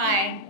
Hi.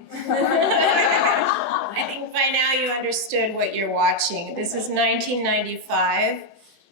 I think by now you understood what you're watching. This is 1995,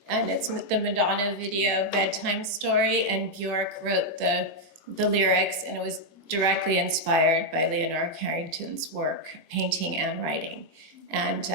and it's the Madonna video, Bedtime Story, and Bjork wrote the lyrics, and it was directly inspired by Leonora Carrington's work, painting and writing. And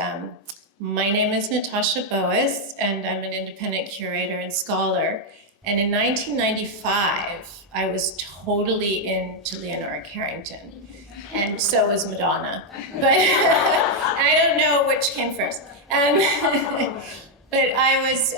my name is Natasha Boas, and I'm an independent curator and scholar. And in 1995, I was totally into Leonora Carrington, and so was Madonna. But I don't know which came first. But I was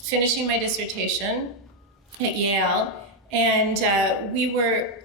finishing my dissertation at Yale, and we were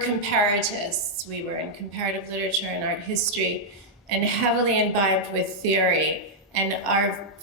comparatists. We were in comparative literature and art history, and heavily imbibed with theory. And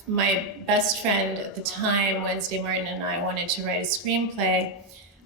my best friend at the time, Wednesday Martin, and I wanted to write a screenplay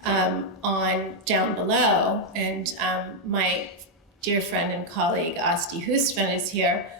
on Down Below. And my dear friend and colleague, Asti Hirschmann, is here,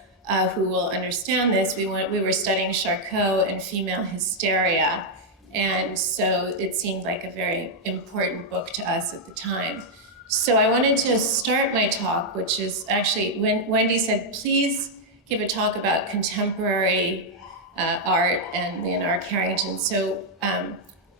who will understand this. We were studying Charcot and female hysteria. And so it seemed like a very important book to us at the time. So I wanted to start my talk, which is actually, when Wendi said, please give a talk about contemporary art and Leonora Carrington. So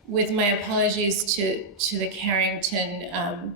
with my apologies to the Carrington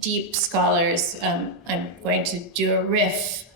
deep scholars, I'm going to do a riff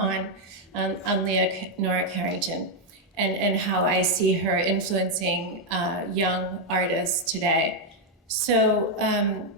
on Leonora Carrington and how I see her influencing young artists today. So I'm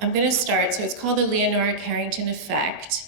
going to start. So it's called the Leonora Carrington Effect.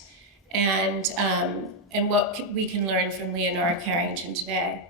And what we can learn from Leonora Carrington today.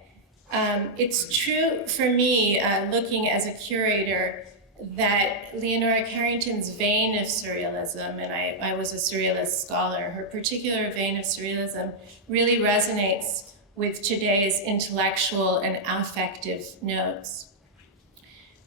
It's true for me, looking as a curator, that Leonora Carrington's vein of surrealism, and I was a surrealist scholar, her particular vein of surrealism really resonates with today's intellectual and affective notes.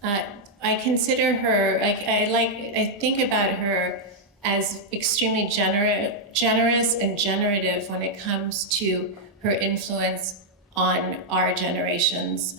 I consider her, I think about her as extremely generous and generative when it comes to her influence on our generations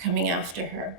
coming after her.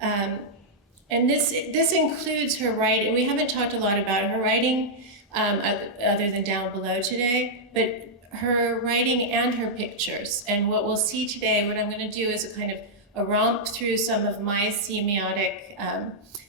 And this includes her writing. We haven't talked a lot about her writing other than Down Below today, but her writing and her pictures. And what we'll see today, what I'm going to do is a kind of a romp through some of my semiotic,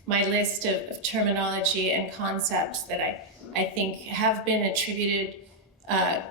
my list of terminology and concepts that I think have been attributed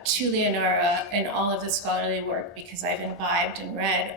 to Leonora in all of the scholarly work, because I've imbibed and read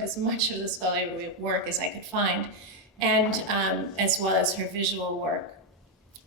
as much of the scholarly work as I could find, and as well as her visual work.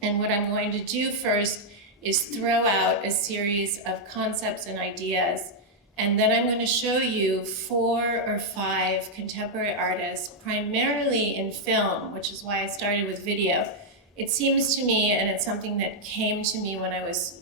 And what I'm going to do first is throw out a series of concepts and ideas, and then I'm going to show you 4 or 5 contemporary artists, primarily in film, which is why I started with video. It seems to me, and it's something that came to me when I was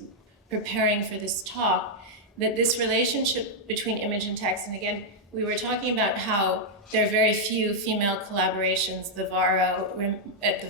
preparing for this talk, that this relationship between image and text, and again, we were talking about how there are very few female collaborations, the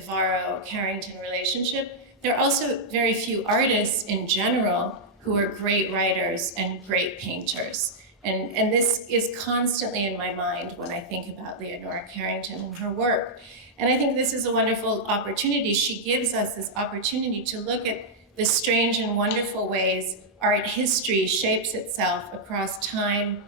Varro-Carrington relationship. There are also very few artists in general who are great writers and great painters. And this is constantly in my mind when I think about Leonora Carrington and her work. And I think this is a wonderful opportunity. She gives us this opportunity to look at the strange and wonderful ways art history shapes itself across time,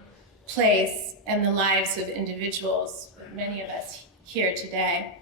place, and the lives of individuals, many of us here today.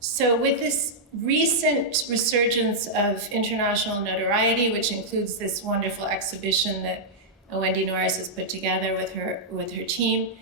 So with this recent resurgence of international notoriety, which includes this wonderful exhibition that Wendi Norris has put together with her team,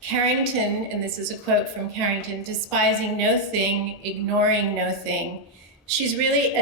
Carrington, and this is a quote from Carrington, despising no thing, ignoring no thing. She's really,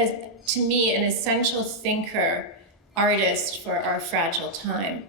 to me, an essential thinker, artist for our fragile time.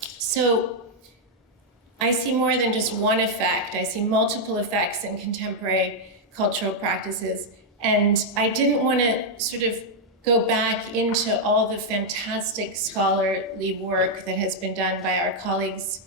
So I see more than just one effect. I see multiple effects in contemporary cultural practices. And I didn't want to sort of go back into all the fantastic scholarly work that has been done by our colleagues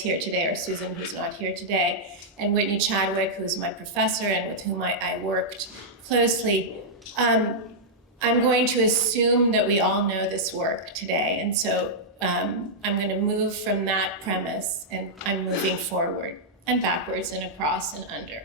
here today, or Susan, who's not here today, and Whitney Chadwick, who's my professor and with whom I worked closely. I'm going to assume that we all know this work today. And so I'm going to move from that premise, and I'm moving forward and backwards and across and under.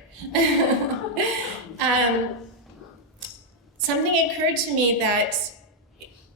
something occurred to me that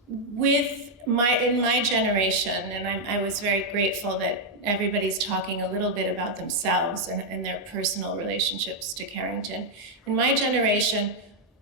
in my generation, and I was very grateful that everybody's talking a little bit about themselves and their personal relationships to Carrington. In my generation,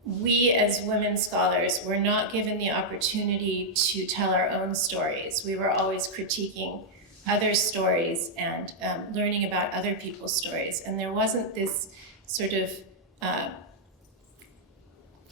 we as women scholars were not given the opportunity to tell our own stories. We were always critiquing other stories and learning about other people's stories. And there wasn't this sort of,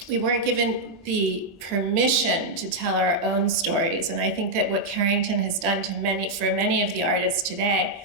we weren't given the permission to tell our own stories. And I think that what Carrington has done for many of the artists today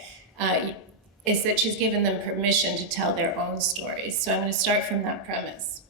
is that she's given them permission to tell their own stories. So I'm going to start from that premise.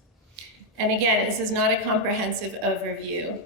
And again, this is not a comprehensive overview.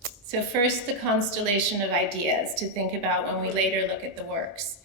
So first, the constellation of ideas to think about when we later look at the works.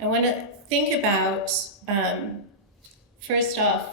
I want to think about, first off,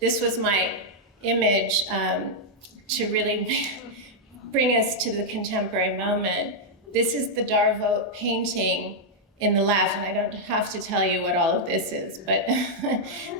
this was my image to really bring us to the contemporary moment. This is the Darvaux painting in the left, and I don't have to tell you what all of this is, but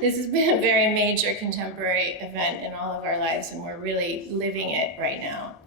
this has been a very major contemporary event in all of our lives, and we're really living it right now.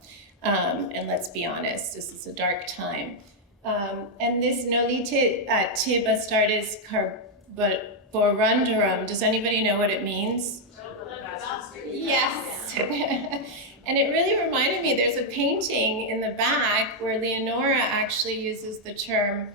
And let's be honest, this is a dark time. And this Nolite te bastardes carborundorum, does anybody know what it means? Yes. And it really reminded me, there's a painting in the back where Leonora actually uses the term,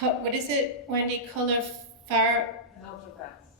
what is it, Wendi?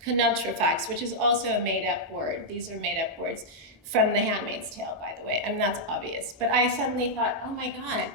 Canultrifax, which is also a made-up word. These are made-up words from The Handmaid's Tale, by the way, and that's obvious. But I suddenly thought, oh my God,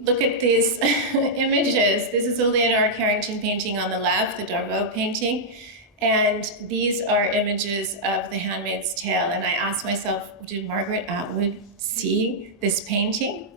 look at these images. This is a Leonora Carrington painting on the left, the Darvaux painting, and these are images of The Handmaid's Tale. And I asked myself, did Margaret Atwood see this painting?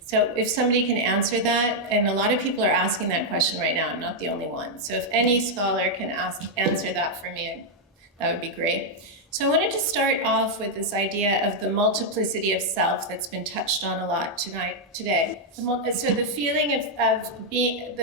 So if somebody can answer that, and a lot of people are asking that question right now, I'm not the only one. So if any scholar can answer that for me, that would be great. So I wanted to start off with this idea of the multiplicity of self that's been touched on a lot today. So the feeling of being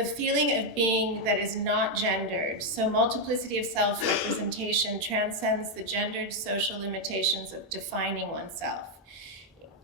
that is not gendered. So multiplicity of self representation transcends the gendered social limitations of defining oneself.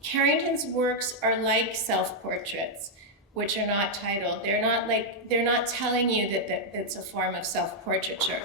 Carrington's works are like self-portraits, which are not titled. They're not telling you that it's a form of self-portraiture.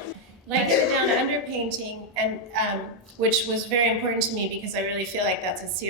Like the Down Under painting, and which was very important to me because I really feel like that's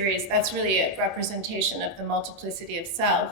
really a representation of the multiplicity of self.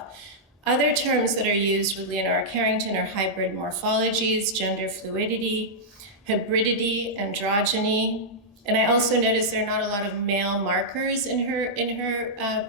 Other terms that are used with Leonora Carrington are hybrid morphologies, gender fluidity, hybridity, androgyny. And I also noticed there are not a lot of male markers in her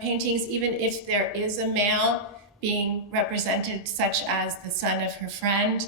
paintings, even if there is a male being represented, such as the son of her friend.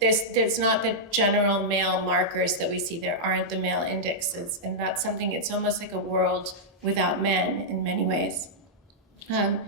There's not the general male markers that we see. There aren't the male indexes, and that's something, it's almost like a world without men in many ways. I'm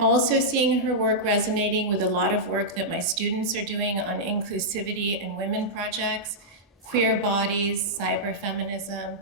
also seeing her work resonating with a lot of work that my students are doing on inclusivity and women projects, queer bodies, cyberfeminism,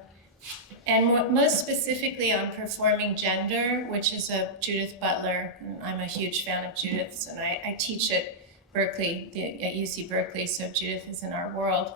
and most specifically on performing gender, which is a Judith Butler, and I'm a huge fan of Judith's, and I teach at Berkeley, at UC Berkeley, so Judith is in our world.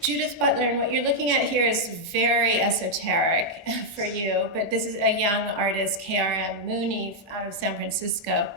Judith Butler, and what you're looking at here is very esoteric for you, but this is a young artist, KRM Mooney, out of San Francisco.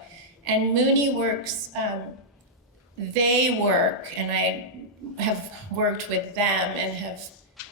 And Mooney works, they work, and I have worked with them and have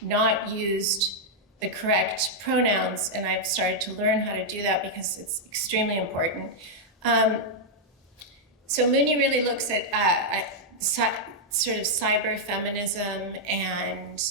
not used the correct pronouns, and I've started to learn how to do that because it's extremely important. So Mooney really looks at sort of cyber-feminism and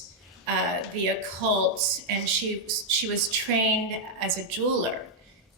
the occult, and she was trained as a jeweler.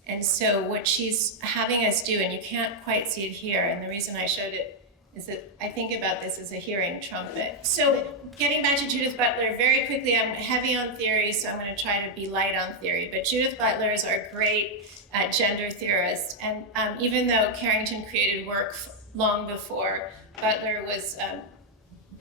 And so what she's having us do, and you can't quite see it here, and the reason I showed it is that I think about this as a hearing trumpet. So getting back to Judith Butler, very quickly, I'm heavy on theory, so I'm going to try to be light on theory. But Judith Butler is our great gender theorist. And even though Carrington created work long before, Butler was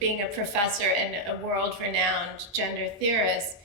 being a professor and a world-renowned gender theorist,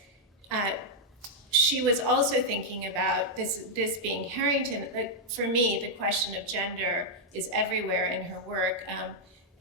she was also thinking about this being Carrington. For me, the question of gender is everywhere in her work.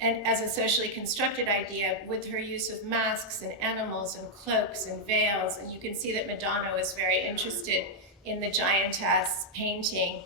and as a socially constructed idea with her use of masks and animals and cloaks and veils. And you can see that Madonna was very interested in the giantess painting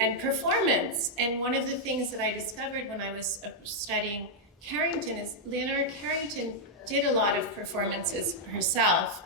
and performance. And one of the things that I discovered when I was studying Carrington is Leonora Carrington did a lot of performances herself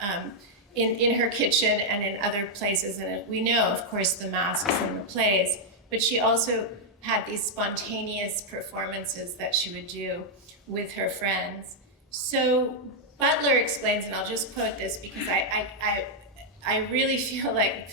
in her kitchen and in other places. And we know, of course, the masks and the plays, but she also had these spontaneous performances that she would do with her friends. So Butler explains, and I'll just quote this because I really feel like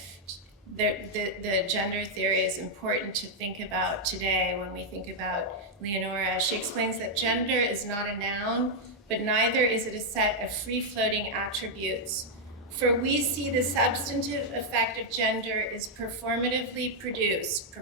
the gender theory is important to think about today when we think about Leonora. She explains that gender is not a noun, but neither is it a set of free-floating attributes. For we see the substantive effect of gender is performatively produced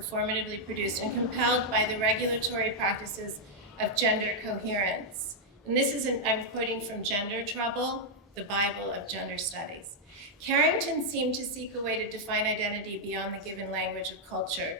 and compelled by the regulatory practices of gender coherence. And this is, I'm quoting from Gender Trouble, the Bible of Gender Studies. Carrington seemed to seek a way to define identity beyond the given language of culture.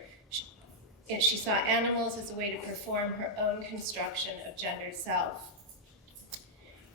She saw animals as a way to perform her own construction of gendered self.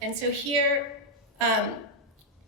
And so here,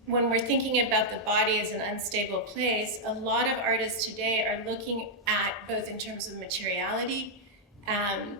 when we're thinking about the body as an unstable place, a lot of artists today are looking at, both in terms of materiality and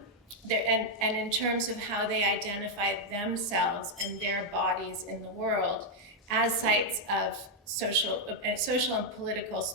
in terms of how they identify themselves and their bodies in the world as sites of social and political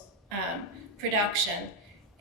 production,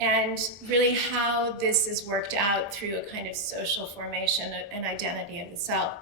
and really how this is worked out through a kind of social formation and identity of the self.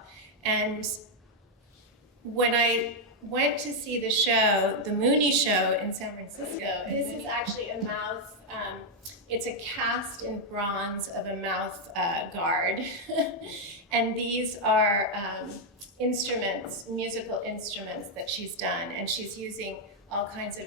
And when I went to see the show, the Mooney show in San Francisco, this is actually a mouth, it's a cast in bronze of a mouth guard. And these are instruments, musical instruments that she's done. And she's using all kinds of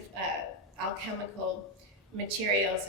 alchemical materials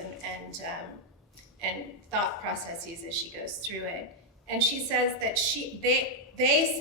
and thought processes as she goes through it. And she says that they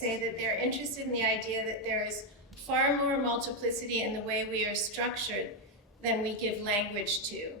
say that they're interested in the idea that there is far more multiplicity in the way we are structured than we give language to.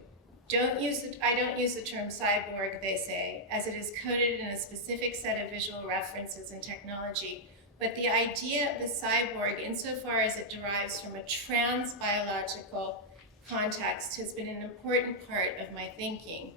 I don't use the term cyborg, they say, as it is coded in a specific set of visual references and technology, but the idea of the cyborg, insofar as it derives from a trans-biological context, has been an important part of my thinking.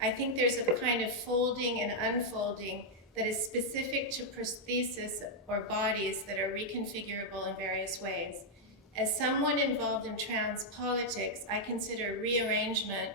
I think there's a kind of folding and unfolding that is specific to prosthesis or bodies that are reconfigurable in various ways. As someone involved in trans politics, I consider rearrangement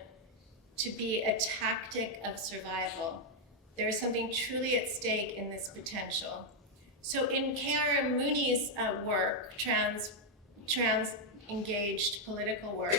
to be a tactic of survival. There is something truly at stake in this potential. So in K.R. Mooney's work, trans engaged political work,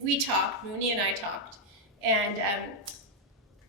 we talked, Mooney and I talked, and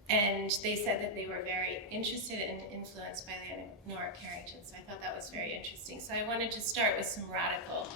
they said that they were very interested and influenced by Leonora Carrington, so I thought that was very interesting. So I wanted to start with some radical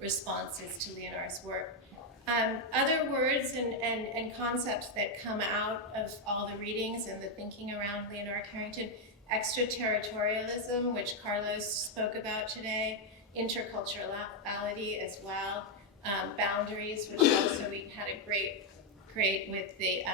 responses to Leonora's work. Other words and concepts that come out of all the readings and the thinking around Leonora Carrington: extraterritorialism, which Carlos spoke about today, interculturality as well, boundaries, which also we had a great with the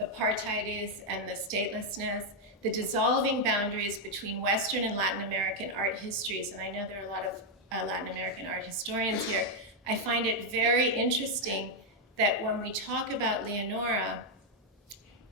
apartheid and the statelessness, the dissolving boundaries between Western and Latin American art histories, and I know there are a lot of Latin American art historians here. I find it very interesting that when we talk about Leonora,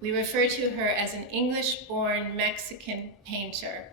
we refer to her as an English-born Mexican painter.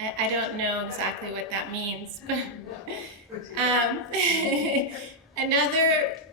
I don't know exactly what that means, but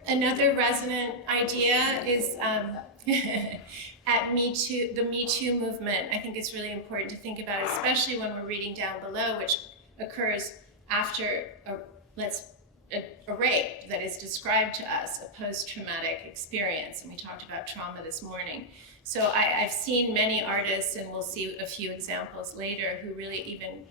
another resonant idea is at the Me Too movement. I think it's really important to think about, especially when we're reading down below, which occurs after a rape that is described to us, a post-traumatic experience, and we talked about trauma this morning. So I've seen many artists, and we'll see a few examples later, who really even,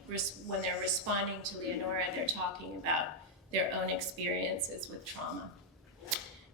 when they're responding to Leonora, they're talking about their own experiences with trauma.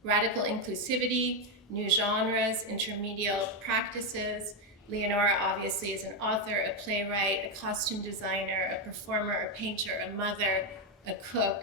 Radical inclusivity, new genres, intermedial practices. Leonora obviously is an author, a playwright, a costume designer, a performer, a painter, a mother, a cook,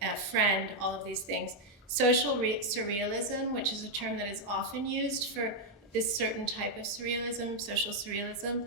a friend, all of these things. social surrealism, which is a term that is often used for this certain type of surrealism, social surrealism,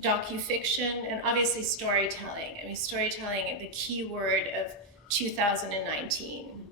docufiction, and obviously storytelling. I mean, storytelling, the key word of 2019,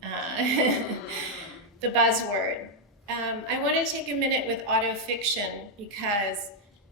the buzzword. I want to take a minute with autofiction because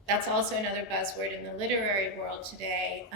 that's also another buzzword in the literary world today.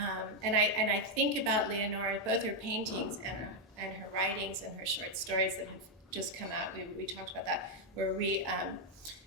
And I think about Leonora, both her paintings and her writings and her short stories that have just come out. We talked about that. Were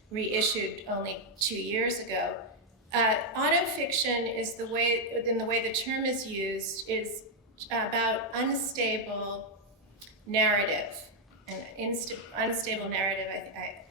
reissued only 2 years ago. Autofiction is the way the term is used, is about unstable narrative. And unstable narrative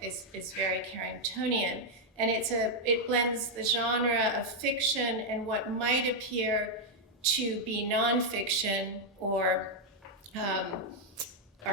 is very Carringtonian. And it blends the genre of fiction and what might appear to be nonfiction or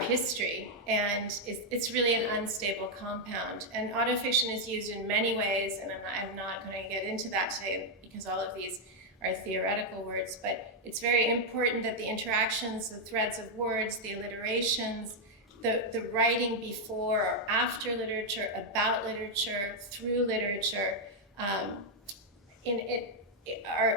history, and it's really an unstable compound. And autofiction is used in many ways, and I'm not going to get into that today because all of these are theoretical words, but it's very important that the interactions, the threads of words, the alliterations, the writing before or after literature, about literature, through literature, are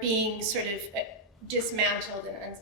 being sort of dismantled and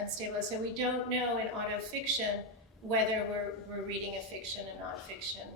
unstable. So we don't know in autofiction whether we're reading a fiction, a nonfiction,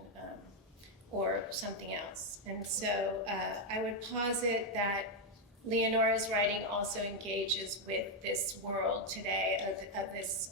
or something else. And so I would posit that Leonora's writing also engages with this world today of this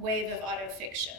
wave of autofiction.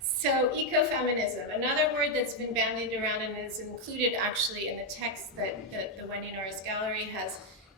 So ecofeminism, another word that's been bandied around and is included actually in the text that the Wendi Norris Gallery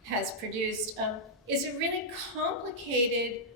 has produced, is a really complicated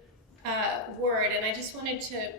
word, and I just wanted to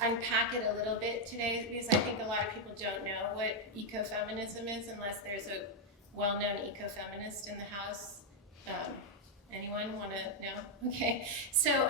unpack it a little bit today because I think a lot of people don't know what ecofeminism is unless there's a well-known ecofeminist in the house. Anyone want to know? Okay, so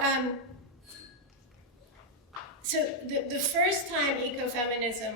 the first time ecofeminism,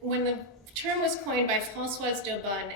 when the term was coined by Françoise Daubonne,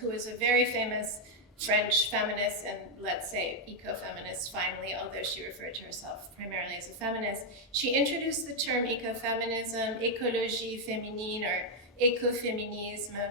who is a very famous French feminist and, let's say, ecofeminist finally, although she referred to herself primarily as a feminist, she introduced the term ecofeminism, écologie féminine, or écoféminisme,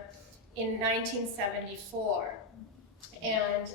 in 1974. And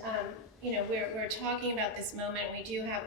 we're talking about this moment. We do have,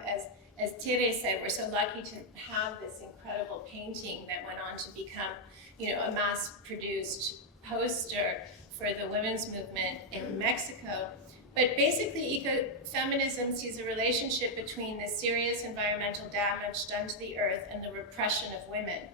as Tere said, we're so lucky to have this incredible painting that went on to become, a mass-produced poster for the women's movement in Mexico. But basically, ecofeminism sees a relationship between the serious environmental damage done to the earth and the repression of women.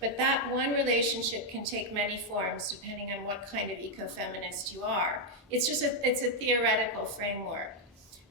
But that one relationship can take many forms depending on what kind of ecofeminist you are. It's a theoretical framework.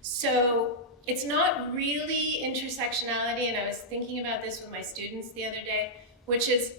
So it's not really intersectionality, and I was thinking about this with my students the other day, which is,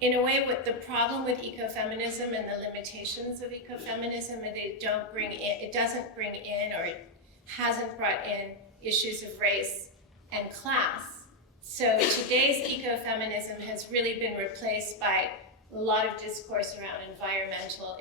in a way, what the problem with ecofeminism and the limitations of ecofeminism, it doesn't bring in, or it hasn't brought in, issues of race and class. So today's ecofeminism has really been replaced by a lot of discourse around environmental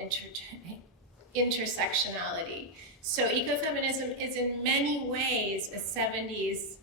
intersectionality. So ecofeminism is in many ways a 70s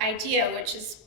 idea, which is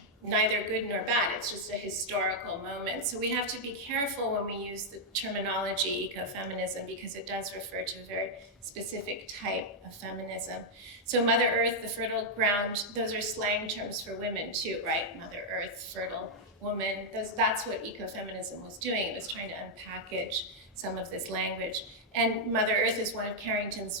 neither good nor bad. It's just a historical moment. So we have to be careful when we use the terminology ecofeminism because it does refer to a very specific type of feminism. So Mother Earth, the fertile ground, those are slang terms for women too, right? Mother Earth, fertile woman. That's what ecofeminism was doing. It was trying to unpackage some of this language. And Mother Earth is one of Carrington's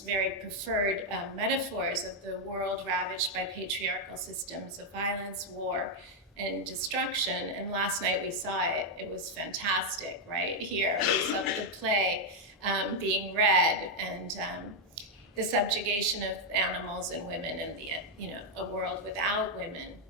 very preferred metaphors of the world ravaged by patriarchal systems of violence, war, and destruction. And last night we saw it. It was fantastic, right? Here we saw the play being read, and the subjugation of animals and women, and a world without women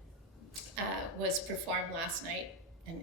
was performed last night, and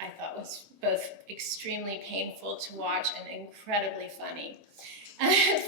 I thought was both extremely painful to watch and incredibly funny.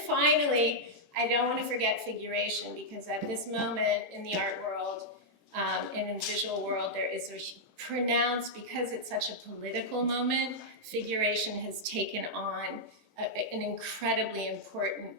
Finally, I don't want to forget figuration, because at this moment in the art world and in the visual world, there is a pronounced, because it's such a political moment, figuration has taken on an incredibly important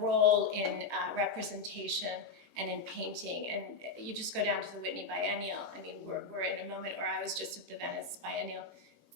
role in representation and in painting. And you just go down to the Whitney Biennial. I mean, we're in a moment where I was just at the Venice Biennial.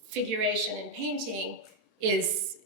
Figuration in painting is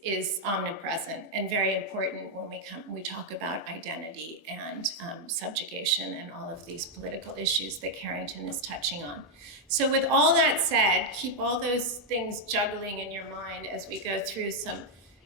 omnipresent and very important when we talk about identity and subjugation and all of these political issues that Carrington is touching on. So with all that said, keep all those things juggling in your mind as we go through some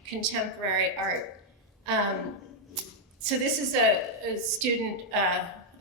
contemporary art. So this is a student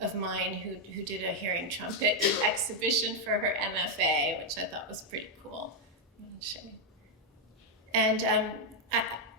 of mine who did a Hearing Trumpet exhibition for her MFA, which I thought was pretty cool. I'm going to show you. And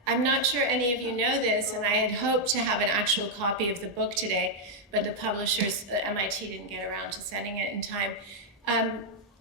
I'm not sure any of you know this, and I had hoped to have an actual copy of the book today, but the publishers at MIT didn't get around to sending it in time.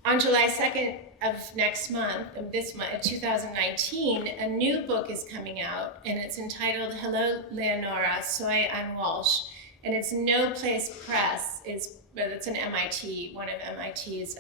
On July 2nd of next month, this month, 2019, a new book is coming out, and it's entitled Hello, Leonora, Soy I'm Walsh, and it's No Place Press. It's an MIT, one of MIT's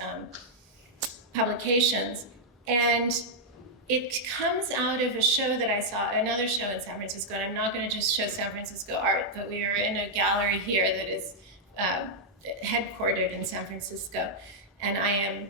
publications, and it comes out of a show that I saw, another show in San Francisco, and I'm not going to just show San Francisco art, but we are in a gallery here that is headquartered in San Francisco, and I am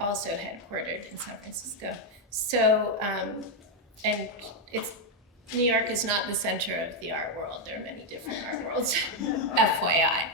also headquartered in San Francisco. So, and New York is not the center of the art world. There are many different art worlds, FYI.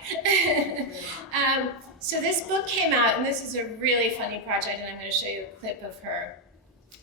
So this book came out, and this is a really funny project, and I'm going to show you a clip of her.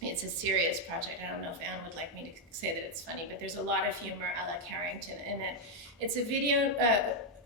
It's a serious project. I don't know if Anne would like me to say that it's funny, but there's a lot of humor a la Carrington in it. It's a video,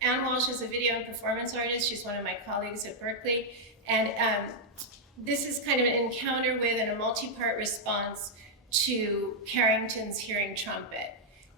Anne Walsh is a video and performance artist. She's one of my colleagues at Berkeley. And this is kind of an encounter with and a multi-part response to Carrington's Hearing Trumpet.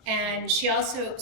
And she also,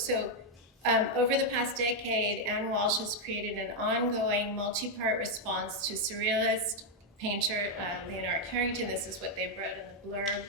over the past decade, Anne Walsh has created an ongoing multi-part response to Surrealist painter Leonora Carrington. This is what they wrote in the blurb.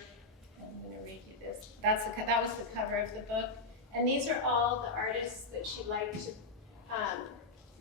I'm going to read you this. That was the cover of the book. And these are all the artists that she liked to,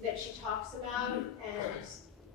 that she talks about.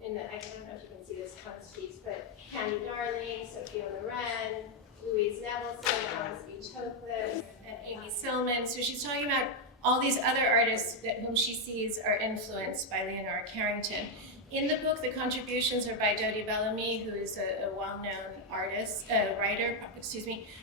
And I don't know if you can see this frontispiece, but Candy Darling, Sophia Loren, Louise Nevelson, Alice B. Toklas, and Amy Silman. So she's talking about all these other artists whom she sees are influenced by Leonora Carrington. In the book, the contributions are by Dodie Bellamy, who is a well-known writer,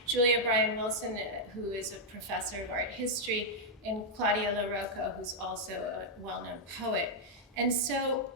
Julia Bryan-Wilson, who is a professor of art history, and Claudia LaRocca, who's also a well-known poet. And so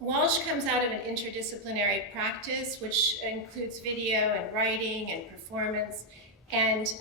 Walsh comes out of an interdisciplinary practice, which includes video and writing and performance. And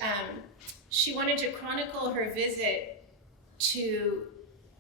she wanted to chronicle her visit to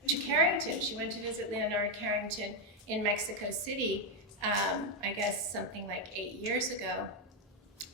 Carrington. She went to visit Leonora Carrington in Mexico City, I guess something like 8 years ago.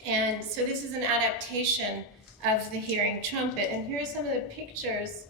And so this is an adaptation of the Hearing Trumpet. And here are some of the pictures.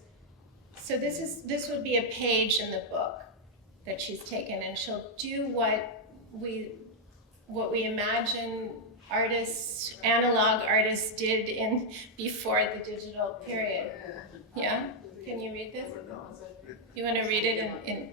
So this would be a page in the book that she's taken, and she'll do what we imagine artists, analog artists did before the digital period. Yeah? Can you read this? You want to read it in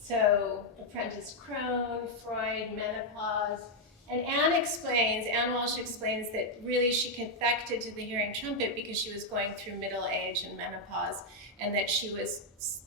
so Apprentice Crone, Freud, menopause, and Anne Walsh explains that really she connected to the Hearing Trumpet because she was going through middle age and menopause, and that she was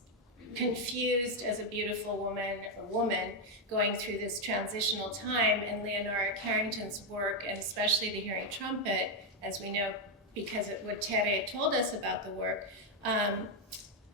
confused as a beautiful woman going through this transitional time. And Leonora Carrington's work, and especially the Hearing Trumpet, as we know because of what Tere told us about the work,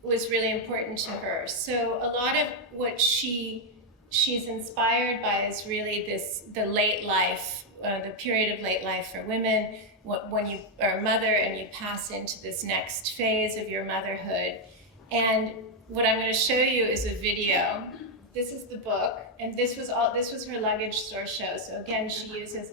was really important to her. So a lot of what she's inspired by is really the late life, the period of late life for women, when you are a mother and you pass into this next phase of your motherhood. And what I'm going to show you is a video. This is the book, and this was her luggage store show. So again, she uses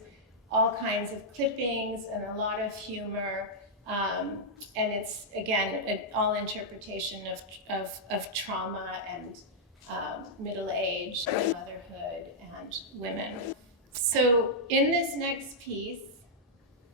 all kinds of clippings and a lot of humor. And it's, again, all interpretation of trauma and middle age, motherhood, and women. So in this next piece,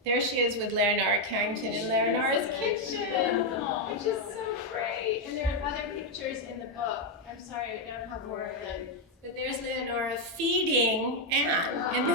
there she is with Leonora Carrington in Leonora's kitchen, which is so great. And there are other pictures in the book. I'm sorry, I don't have more of them. But there's Leonora feeding Anne in the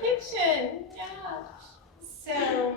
kitchen. Yeah. So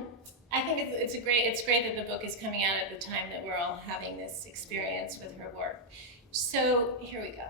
I think it's great that the book is coming out at the time that we're all having this experience with her work. So here we go.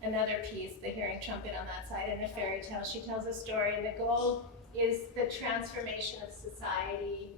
Another piece, the Hearing Trumpet on that side, and a fairy tale. She tells a story. The goal is the transformation of society.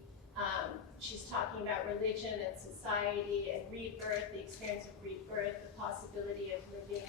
She's talking about religion and society and rebirth, the experience of rebirth, the possibility of living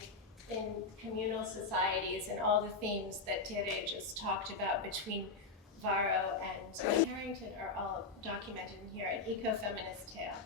in communal societies, and all the themes that Tere just talked about between Varro and Carrington are all documented in here, an eco-feminist tale.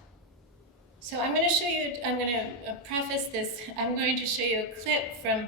So I'm going to show you, I'm going to preface this, I'm going to show you a clip from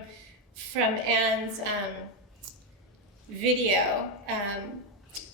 Anne's video.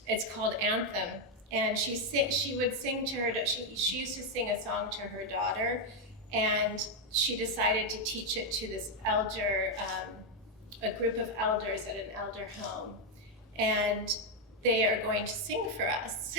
It's called Anthem. And she would sing to her, she used to sing a song to her daughter, and she decided to teach it to this elder, a group of elders at an elder home. And they are going to sing for us.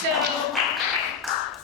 So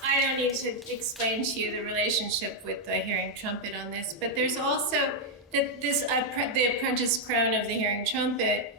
I don't need to explain to you the relationship with the Hearing Trumpet on this, but there's also that the apprentice crone of the Hearing Trumpet,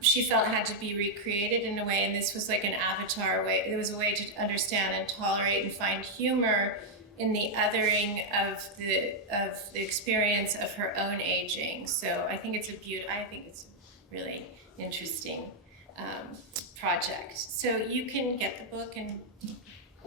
she felt had to be recreated in a way, and this was like an avatar way. It was a way to understand and tolerate and find humor in the othering of the experience of her own aging. So I think it's a really interesting project. So you can get the book and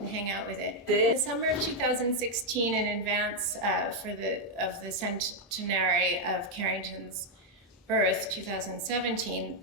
hang out with it. In the summer of 2016, in advance of the centenary of Carrington's birth, 2017,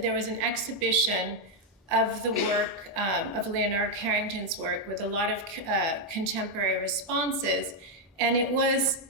there was an exhibition of the work of Leonora Carrington's work with a lot of contemporary responses, and it was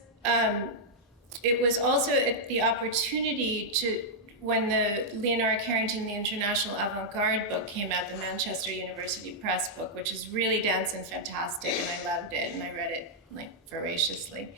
also the opportunity to, when the Leonora Carrington, the International Avant-Garde book came out, the Manchester University Press book, which is really dense and fantastic, and I loved it, and I read it like voraciously.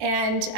And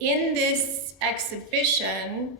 in this exhibition,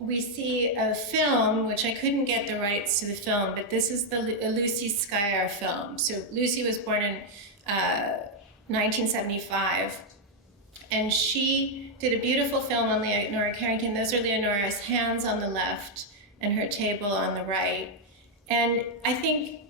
we see a film, which I couldn't get the rights to the film, but this is the Lucy Skyar film. So Lucy was born in 1975, and she did a beautiful film on Leonora Carrington. Those are Leonora's hands on the left and her table on the right. And I think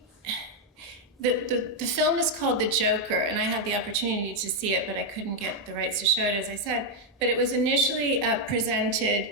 the film is called The Joker, and I had the opportunity to see it, but I couldn't get the rights to show it, as I said. But it was initially presented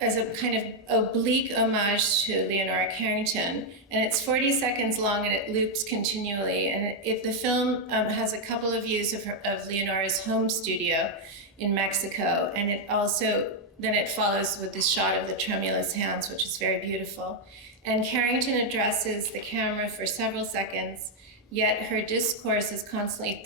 as a kind of oblique homage to Leonora Carrington, and it's 40 seconds long and it loops continually. And the film has a couple of views of Leonora's home studio in Mexico, and then it follows with this shot of the tremulous hands, which is very beautiful. And Carrington addresses the camera for several seconds, yet her discourse is constantly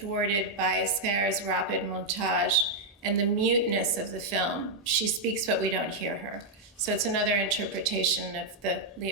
thwarted by Skyar's rapid montage and the muteness of the film. She speaks, but we don't hear her. So it's another interpretation of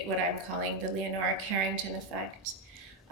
what I'm calling the Leonora Carrington effect.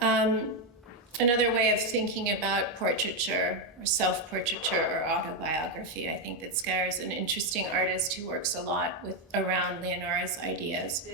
Another way of thinking about portraiture or self-portraiture or autobiography. I think that Skyar is an interesting artist who works a lot around Leonora's ideas.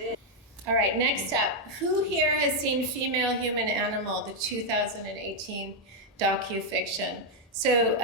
All right, next up, who here has seen Female Human Animal, the 2018 docu-fiction? So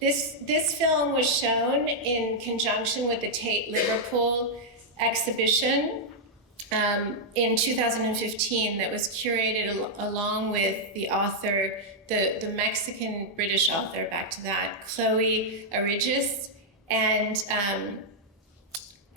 this film was shown in conjunction with the Tate Liverpool exhibition in 2015 that was curated along with the author, the Mexican-British author, back to that, Chloe Arigis.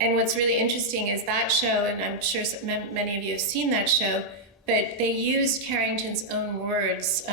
And what's really interesting is that show, and I'm sure many of you have seen that show, but they used Carrington's own words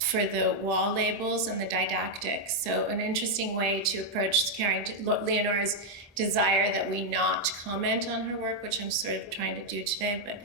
for the wall labels and the didactics. So an interesting way to approach Leonora's desire that we not comment on her work, which I'm sort of trying to do today, but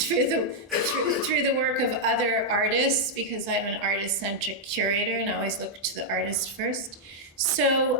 through the work of other artists, because I'm an artist-centric curator and I always look to the artist first. So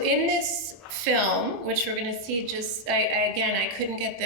in this film, which we're going to see, I couldn't get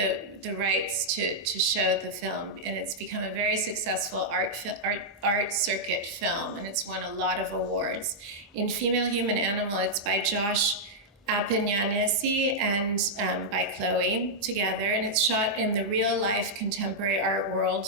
the rights to show the film, and it's become a very successful art circuit film, and it's won a lot of awards. In Female Human Animal, it's by Josh Appignanesi and by Chloe together, and it's shot in the real-life contemporary art world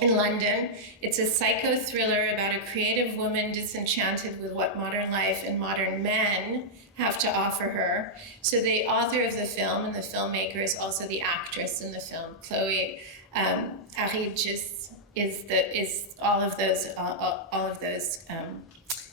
in London. It's a psycho thriller about a creative woman disenchanted with what modern life and modern men have to offer her. So the author of the film and the filmmaker is also the actress in the film. Chloe Arigis is all of those.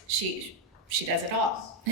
She does it all.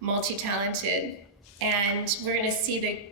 Multi-talented, and we're going to see the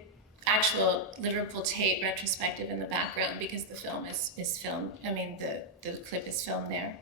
actual Liverpool Tate retrospective in the background because the film is filmed. I mean, the clip is filmed there.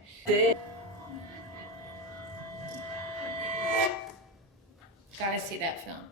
Gotta see that film.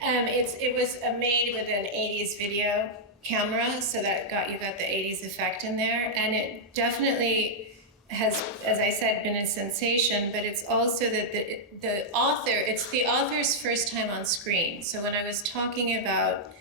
It was made with an 80s video camera, so that you got the 80s effect in there, and it definitely has, as I said, been a sensation, but it's also that it's the author's first time on screen. So when I was talking about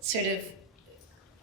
sort of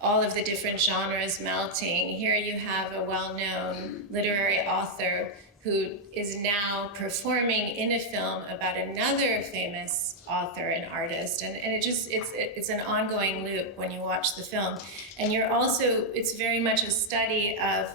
all of the different genres melting, here you have a well-known literary author who is now performing in a film about another famous author and artist, and it's an ongoing loop when you watch the film. And it's very much a study of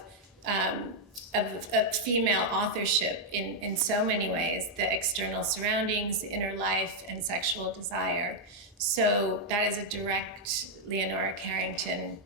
female authorship in so many ways, the external surroundings, the inner life, and sexual desire. So that is a direct Leonora Carrington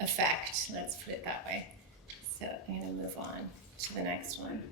effect, let's put it that way. So I'm going to move on to the next one.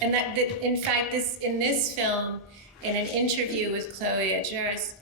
And in fact, in this film, in an interview with Chloe Arigis,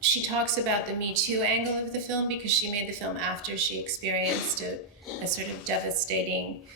she talks about the Me Too angle of the film because she made the film after she experienced a sort of devastating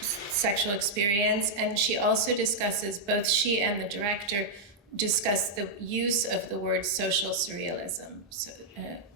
sexual experience. And she also discusses, both she and the director discuss the use of the word social surrealism,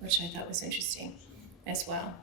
which I thought was interesting as well.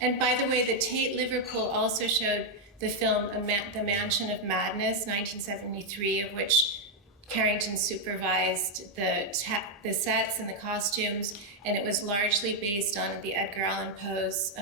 And by the way, the Tate Liverpool also showed the film The Mansion of Madness, 1973, of which Carrington supervised the sets and the costumes, and it was largely based on the Edgar Allan Poe's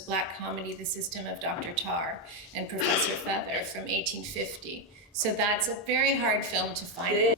black comedy, The System of Dr. Tarr and Professor Feather from 1850. So that's a very hard film to find.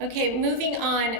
Okay, moving on.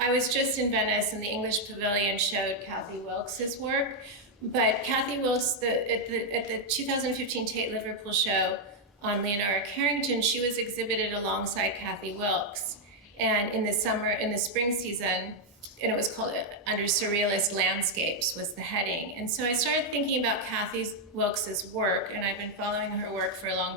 I was just in Venice, and the English Pavilion showed Katy Wilkes' work. But Katy Wilkes, at the 2015 Tate Liverpool show on Leonora Carrington, she was exhibited alongside Katy Wilkes. And in the spring season, and it was called under Surrealist Landscapes was the heading. And so I started thinking about Katy Wilkes' work, and I've been following her work for a long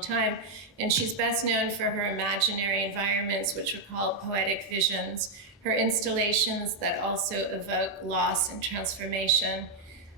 time. And she's best known for her imaginary environments, which are called poetic visions, her installations that also evoke loss and transformation.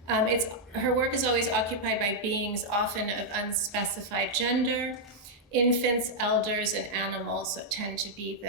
Her work is always occupied by beings, often of unspecified gender. Infants, elders, and animals tend to be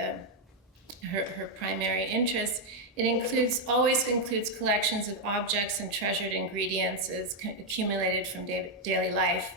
her primary interests. It always includes collections of objects and treasured ingredients accumulated from daily life,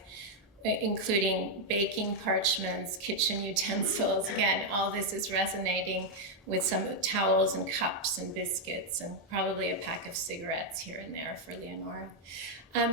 including baking parchments, kitchen utensils. Again, all this is resonating with some towels and cups and biscuits and probably a pack of cigarettes here and there for Leonora.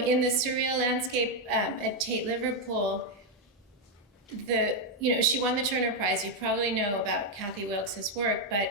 In the surreal landscape at Tate Liverpool, she won the Turner Prize. You probably know about Katy Wilkes' work, but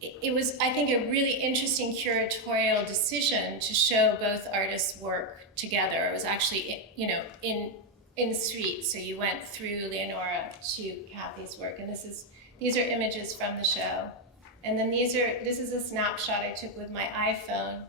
it was, I think, a really interesting curatorial decision to show both artists' work together. It was actually, in suite. So you went through Leonora to Katy's work, and these are images from the show. And then this is a snapshot I took with my iPhone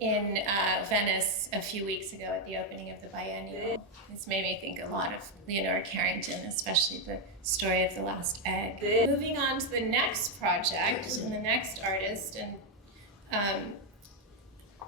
in Venice a few weeks ago at the opening of the biennial. It's made me think a lot of Leonora Carrington, especially the story of the last egg. Moving on to the next project and the next artist, and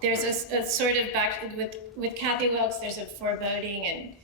there's a sort of with Katy Wilkes, there's a foreboding and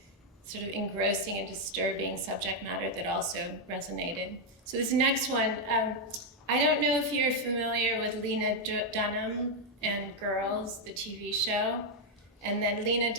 sort of engrossing and disturbing subject matter that also resonated. So this next one, I don't know if you're familiar with Lena Dunham and Girls, the TV show. And then Lena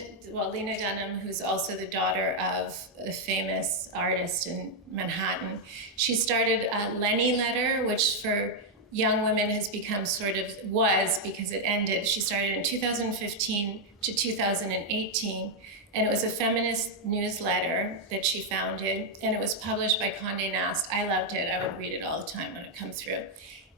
Dunham, who's also the daughter of a famous artist in Manhattan, she started Lenny Letter, which for young women has become because it ended. She started in 2015 to 2018, and it was a feminist newsletter that she founded, and it was published by Condé Nast. I loved it. I would read it all the time when it came through.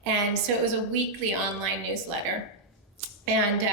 And so it was a weekly online newsletter. And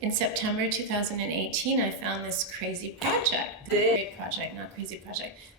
in September 2018, I found this crazy project,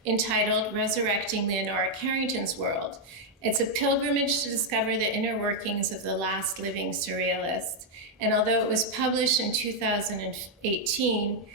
entitled Resurrecting Leonora Carrington's World. It's a pilgrimage to discover the inner workings of the last living surrealist. And although it was published in 2018,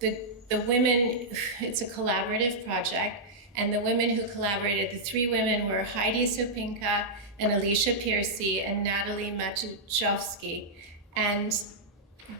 the women, it's a collaborative project, and the women who collaborated, the three women were Heidi Sopinka and Alicia Piercy and Natalie Matuszewski. And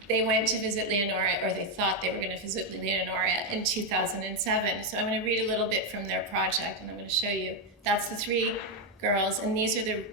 they went to visit Leonora, or they thought they were going to visit Leonora in 2007. So I'm going to read a little bit from their project, and I'm going to show you. That's the three girls, and these are the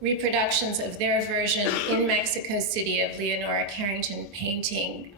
reproductions of their version in Mexico City of Leonora Carrington painting.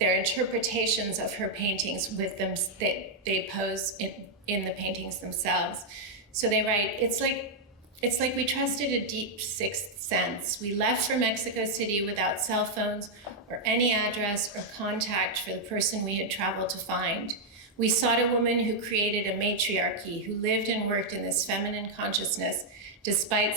Their interpretations of her paintings with them, they pose in the paintings themselves. So they write, it's like we trusted a deep sixth sense. We left for Mexico City without cell phones or any address or contact for the person we had traveled to find. We sought a woman who created a matriarchy, who lived and worked in this feminine consciousness, despite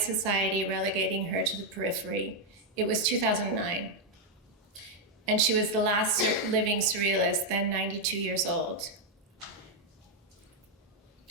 society relegating her to the periphery. It was 2009. And she was the last living surrealist, then 92 years old.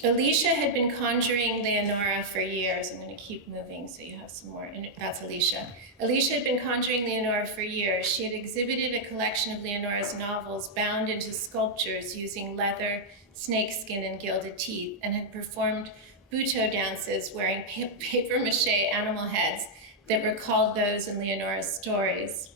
Alicia had been conjuring Leonora for years. I'm going to keep moving so you have some more. And that's Alicia. Alicia had been conjuring Leonora for years. She had exhibited a collection of Leonora's novels bound into sculptures using leather, snakeskin, and gilded teeth, and had performed buto dances wearing papier-mâché animal heads that recalled those in Leonora's stories.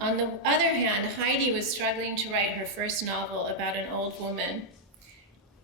On the other hand, Heidi was struggling to write her first novel about an old woman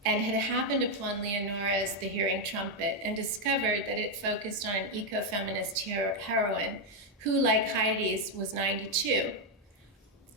and had happened upon Leonora's The Hearing Trumpet and discovered that it focused on an eco-feminist heroine who, like Heidi's, was 92.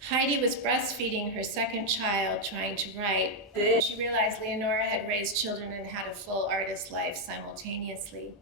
Heidi was breastfeeding her second child, trying to write. She realized Leonora had raised children and had a full artist life simultaneously.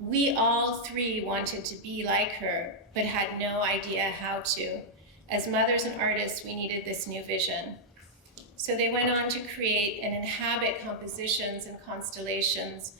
We all three wanted to be like her, but had no idea how to. As mothers and artists, we needed this new vision. So they went on to create and inhabit compositions and constellations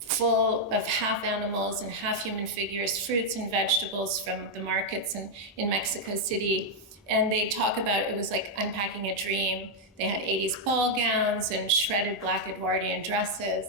full of half animals and half human figures, fruits and vegetables from the markets in Mexico City. And they talk about it was like unpacking a dream. They had 80s ball gowns and shredded black Edwardian dresses.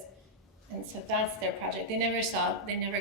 And so that's their project. They never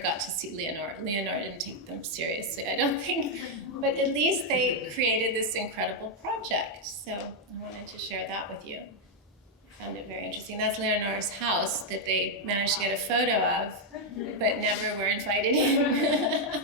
got to see Leonora. Leonora didn't take them seriously, I don't think. But at least they created this incredible project. So I wanted to share that with you. I found it very interesting. That's Leonora's house that they managed to get a photo of, but never were invited in.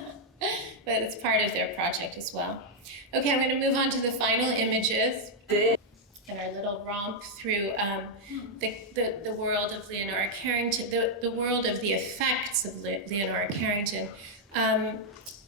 But it's part of their project as well. Okay, I'm going to move on to the final images and our little romp through the world of Leonora Carrington, the world of the effects of Leonora Carrington.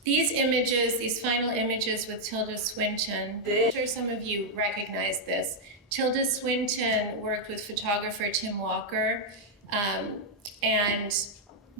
These images, these final images with Tilda Swinton, I'm sure some of you recognize this. Tilda Swinton worked with photographer Tim Walker and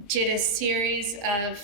did a series of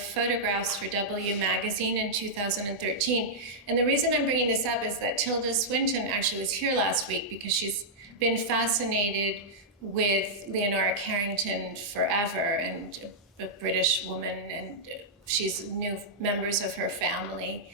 photographs for W Magazine in 2013. And the reason I'm bringing this up is that Tilda Swinton actually was here last week because she's been fascinated with Leonora Carrington forever, and a British woman, and she's knew members of her family,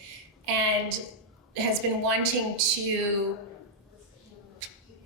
and has been wanting to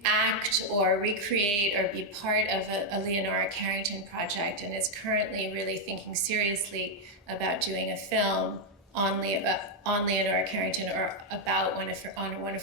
act or recreate or be part of a Leonora Carrington project, and is currently really thinking seriously about doing a film on Leonora Carrington or about one of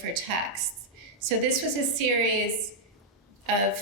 her texts. So this was a series of,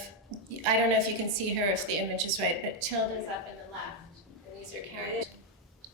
I don't know if you can see her if the image is right, but Tilda's up in the left, and these are Carrington.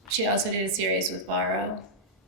She also did a series with Barrow.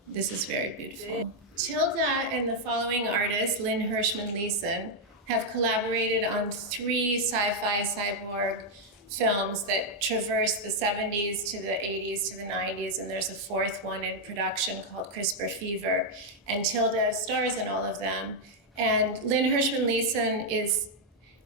This is very beautiful. Tilda and the following artists, Lynn Hirschmann Leeson, have collaborated on 3 sci-fi cyborg films that traverse the 70s to the 80s to the 90s, and there's a 4th one in production called CRISPR Fever, and Tilda stars in all of them. And Lynn Hirschmann Leeson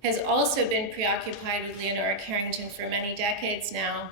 has also been preoccupied with Leonora Carrington for many decades now,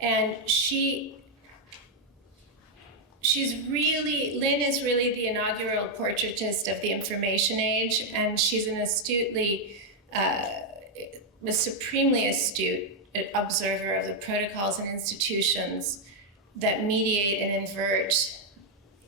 and Lynn is really the inaugural portraitist of the information age, and she's an astutely was supremely astute observer of the protocols and institutions that mediate and invert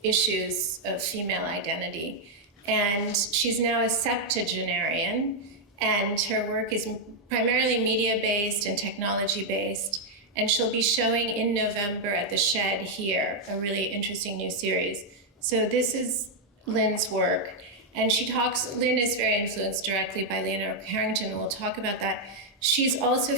issues of female identity. And she's now a septuagenarian, and her work is primarily media-based and technology-based. And she'll be showing in November at the Shed here, a really interesting new series. So this is Lynn's work. And she talks, Lynn is very influenced directly by Leonora Carrington, and we'll talk about that. She's also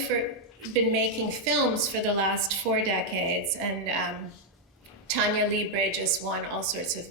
been making films for the last 4 decades, and Tanya Lee Bridges won all sorts of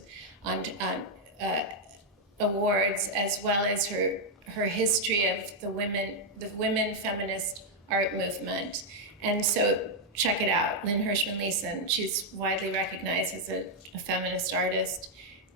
awards, as well as her history of the women feminist art movement. And so check it out, Lynn Hirschmann Leeson. She's widely recognized as a feminist artist.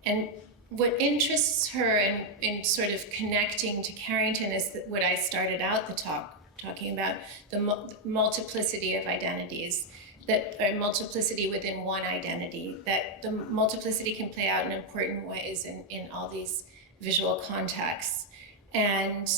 And what interests her in sort of connecting to Carrington is what I started out the talk talking about, the multiplicity of identities, that or multiplicity within one identity, that the multiplicity can play out in important ways in all these visual contexts, and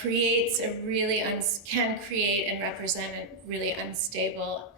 creates a really can create and represent a really unstable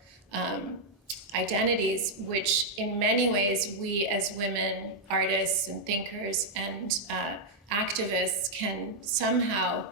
identities, which in many ways we as women artists and thinkers and activists can somehow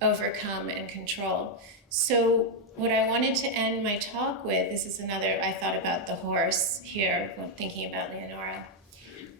overcome and control. So what I wanted to end my talk with, this is another, I thought about the horse here when thinking about Leonora.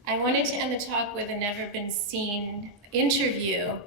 I wanted to end the talk with a never been seen interview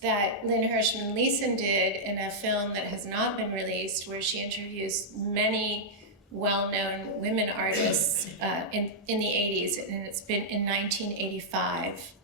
that Lynn Hirschmann Leeson did in a film that has not been released, where she interviews many well-known women artists in the 80s, and it's been in 1985.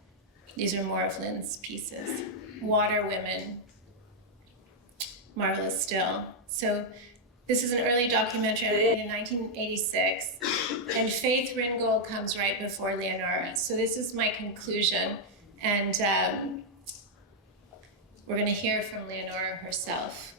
These are more of Lynn's pieces. Water Women, Marvelous Still. So this is an early documentary in 1986, and Faith Ringgold comes right before Leonora. So this is my conclusion, and we're going to hear from Leonora herself.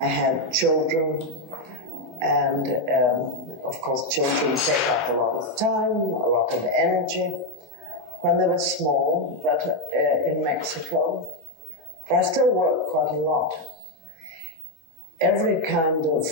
I had children, and of course children take up a lot of time, a lot of energy when they were small, but in Mexico. But I still work quite a lot. Every kind of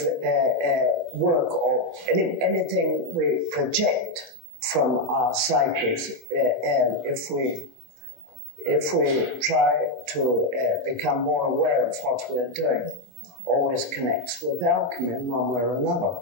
work or anything we project from our psyches, if we try to become more aware of what we're doing, always connects with alchemy in one way or another.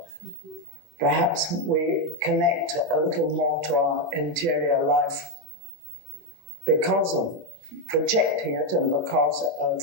Perhaps we connect a little more to our interior life because of projecting it and because of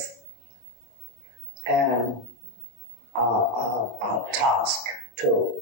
our task to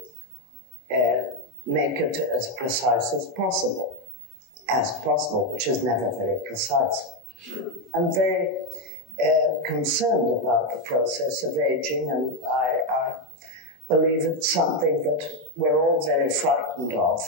make it as precise as possible, which is never very precise. I'm very concerned about the process of aging, and I believe it's something that we're all very frightened of,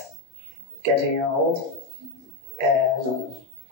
getting old,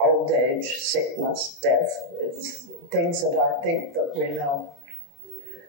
old age, sickness, death. It's things that I think that we know,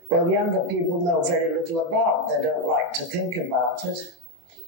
well, younger people know very little about. They don't like to think about it,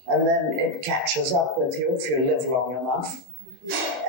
and then it catches up with you if you live long enough.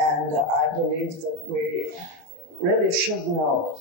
And I believe that we really should know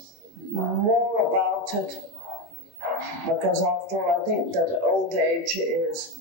more about it, because after all, I think that old age is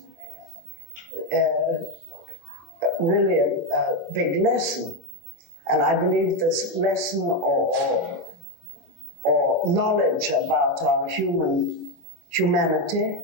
really a big lesson. And I believe this lesson or knowledge about our humanity,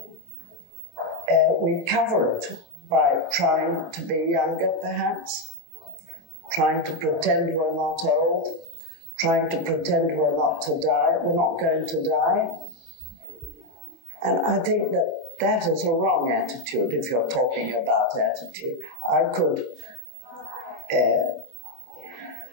we cover it by trying to be younger, perhaps, trying to pretend we're not old, trying to pretend we're not going to die. And I think that that is a wrong attitude if you're talking about attitude. I could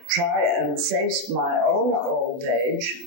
try and face my own old age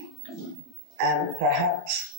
and perhaps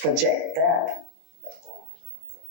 project that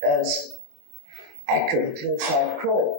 as accurately as I could.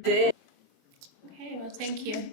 Okay, well, thank you.